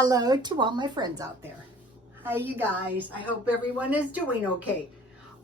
Hello to all my friends out there. Hi you guys, I hope everyone is doing okay.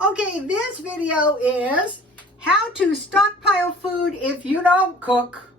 Okay, this video is how to stockpile food if you don't cook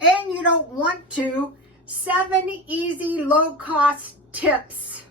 and you don't want to. 7 easy low-cost tips.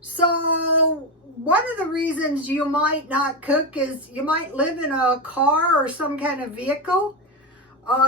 So one of the reasons you might not cook is you might live in a car or some kind of vehicle.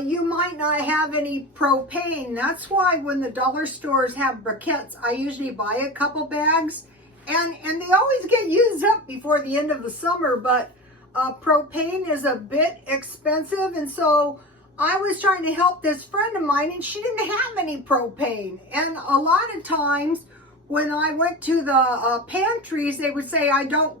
You might not have any propane. That's why when the dollar stores have briquettes, I usually buy a couple bags, and they always get used up before the end of the summer, but propane is a bit expensive, and so I was trying to help this friend of mine, and she didn't have any propane. And a lot of times when I went to the pantries, they would say, I don't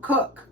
cook.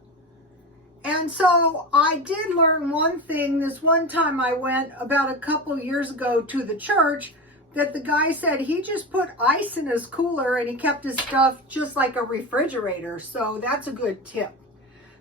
And so I did learn one thing. This one time I went about a couple years ago to the church, that the guy said he just put ice in his cooler and he kept his stuff just like a refrigerator. So that's a good tip.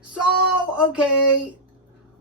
So, okay,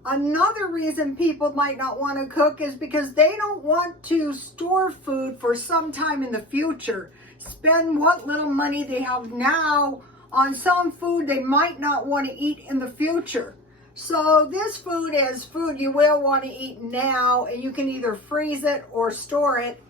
another reason people might not want to cook is because they don't want to store food for some time in the future. Spend what little money they have now on some food they might not want to eat in the future. So this food is food you will want to eat now, and you can either freeze it or store it,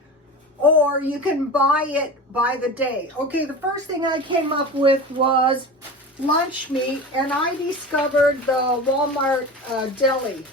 or you can buy it by the day. Okay, the first thing I came up with was lunch meat, and I discovered the Walmart deli.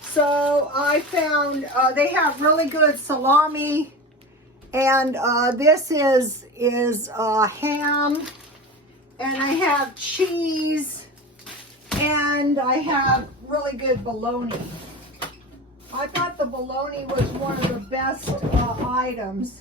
So I found they have really good salami, and this is ham, and I have cheese, and I have really good bologna. I thought the bologna was one of the best items.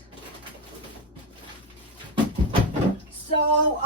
So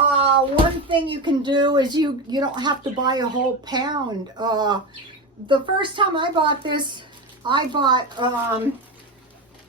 one thing you can do is you don't have to buy a whole pound. The first time I bought this, I bought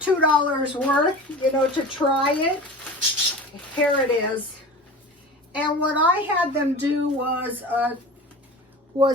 $2 worth, to try it. Here it is. And what I had them do was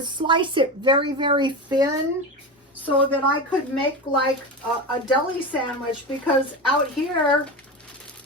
slice it very, very thin so that I could make like a deli sandwich, because out here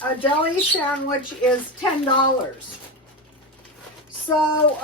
a deli sandwich is $10. So,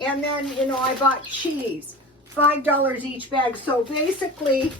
and then, I bought cheese, $5 each bag. So basically,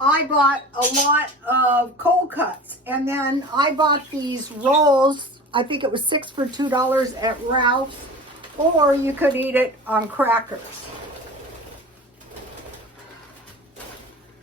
I bought a lot of cold cuts, and then I bought these rolls. I think it was 6 for $2 at Ralph's, or you could eat it on crackers.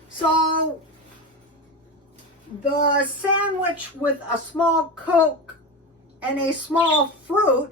So the sandwich with a small Coke and a small fruit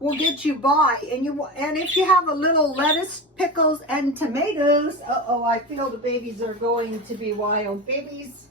will get you by. And if you have a little lettuce, pickles, and tomatoes, I feel the babies are going to be wild. Babies,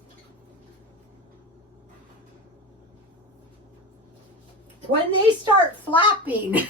when they start flapping.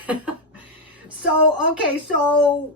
So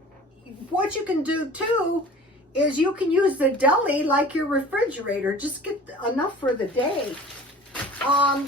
what you can do too is you can use the deli like your refrigerator. Just get enough for the day.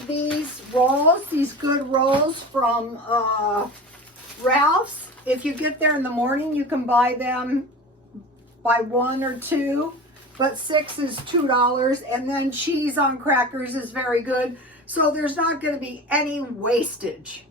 These rolls, these good rolls from Ralph's, if you get there in the morning, you can buy them by 1 or 2, but 6 is $2, and then cheese on crackers is very good. So there's not going to be any wastage.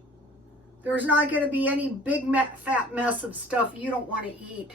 There's not going to be any big fat mess of stuff you don't want to eat.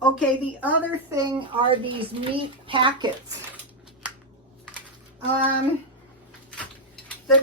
Okay, the other thing are these meat packets. The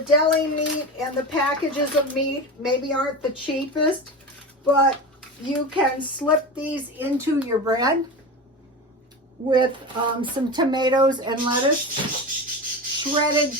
deli meat and the packages of meat maybe aren't the cheapest, but you can slip these into your bread with some tomatoes and lettuce, shredded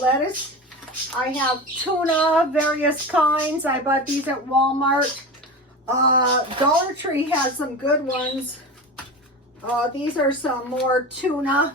lettuce. I have tuna, various kinds. I bought these at Walmart. Dollar Tree has some good ones. These are some more tuna.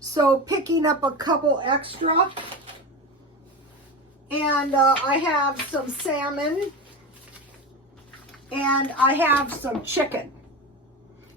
So picking up a couple extra. And I have some salmon. And I have some chicken.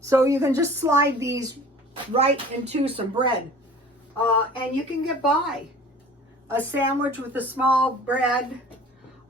So you can just slide these right into some bread. And you can get by. A sandwich with a small bread.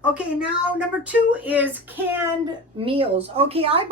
Okay, now number 2 is canned meals. Okay, I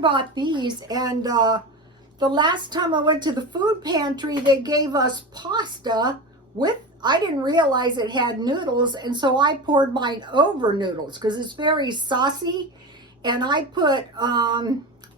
bought these, and the last time I went to the food pantry, they gave us pasta with I didn't realize it had noodles, and so I poured mine over noodles because it's very saucy. And I put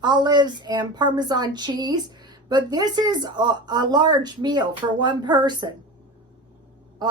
olives and Parmesan cheese. But this is a large meal for one person.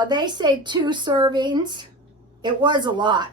They say 2 servings. It was a lot.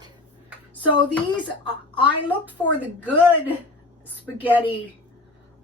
So these, I looked for the good spaghetti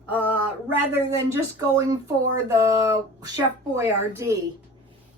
rather than just going for the Chef Boyardee.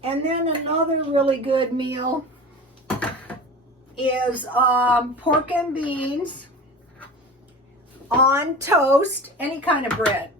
And then another really good meal is pork and beans on toast, any kind of bread.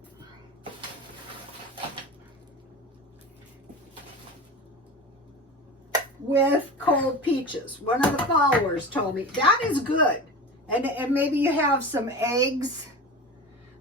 With cold peaches. One of the followers told me that is good. And maybe you have some eggs.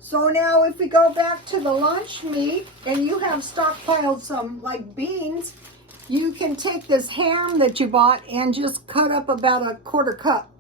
So now if we go back to the lunch meat and you have stockpiled some like beans, you can take this ham that you bought and just cut up about a 1/4 cup.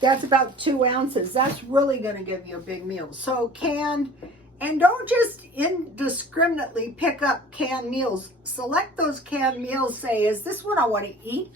That's about 2 ounces. That's really going to give you a big meal. So canned, and don't just indiscriminately pick up canned meals. Select those canned meals. Say, is this what I want to eat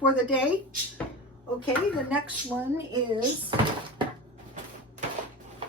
for the day? Okay, the next one is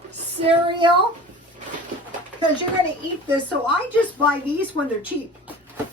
cereal, because you're going to eat this. So I just buy these when they're cheap.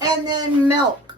And then milk.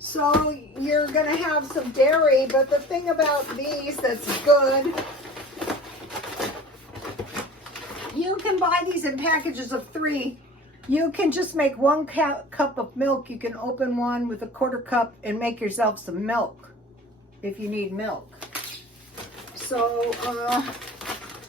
So you're going to have some dairy, but the thing about these that's good, you can buy these in packages of 3. You can just make 1 cup of milk. You can open one with a 1/4 cup and make yourself some milk if you need milk. So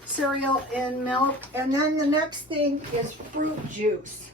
cereal and milk. And then the next thing is fruit juice.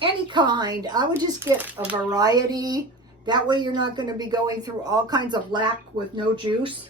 Any kind. I would just get a variety. That way you're not going to be going through all kinds of lack with no juice.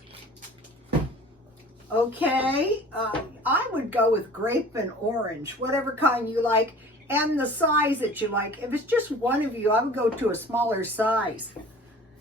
Okay, I would go with grape and orange, whatever kind you like, and the size that you like. If it's just one of you, I would go to a smaller size,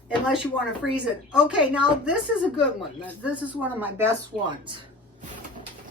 unless you want to freeze it. Okay, now this is a good one. This is one of my best ones.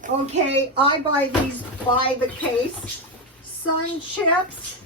Okay, I buy these by the case. Sun chips,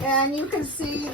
and you can see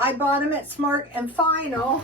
I bought them at Smart and Final.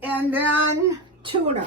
And then tuna.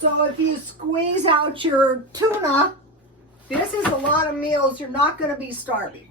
So if you squeeze out your tuna, this is a lot of meals. You're not going to be starving.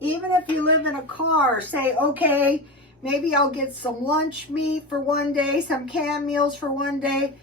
Even if you live in a car, say, okay, maybe I'll get some lunch meat for one day, some canned meals for one day,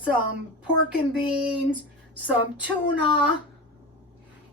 some pork and beans, some tuna.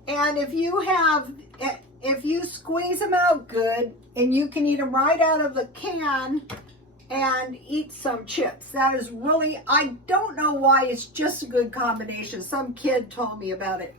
And if you squeeze them out good, and you can eat them right out of the can, and eat some chips. That is really, I don't know why, it's just a good combination. Some kid told me about it.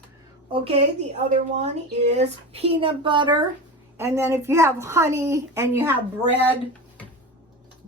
Okay, the other one is peanut butter. And then if you have honey and you have bread,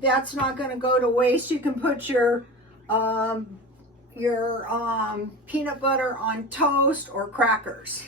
that's not going to go to waste. You can put your peanut butter on toast or crackers.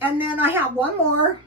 And then I have one more.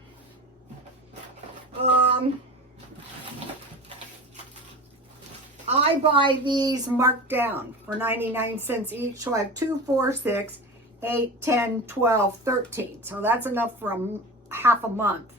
I buy these marked down for 99 cents each. So I have 2, 4, 6, 8, 10, 12, 13. So that's enough for half a month.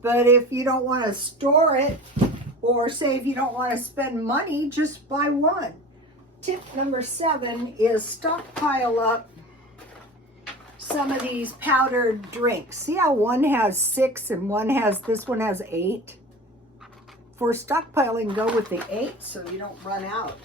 But if you don't want to store it, or say if you don't want to spend money, just buy one. Tip number 7 is stockpile up some of these powdered drinks. See how one has 6 and this one has 8? For stockpiling, go with the 8 so you don't run out.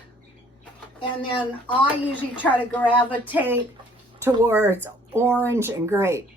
And then I usually try to gravitate towards orange and grape.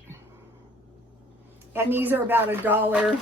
And these are about $1.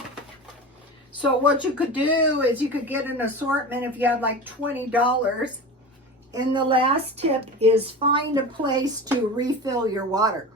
So what you could do is you could get an assortment if you had like $20. And the last tip is find a place to refill your water.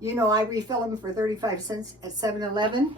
You know, I refill them for 35 cents at 7-Eleven.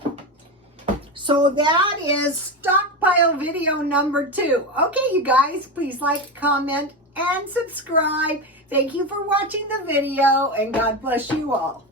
So that is stockpile video number 2. Okay, you guys, please like, comment, and subscribe. Thank you for watching the video, and God bless you all.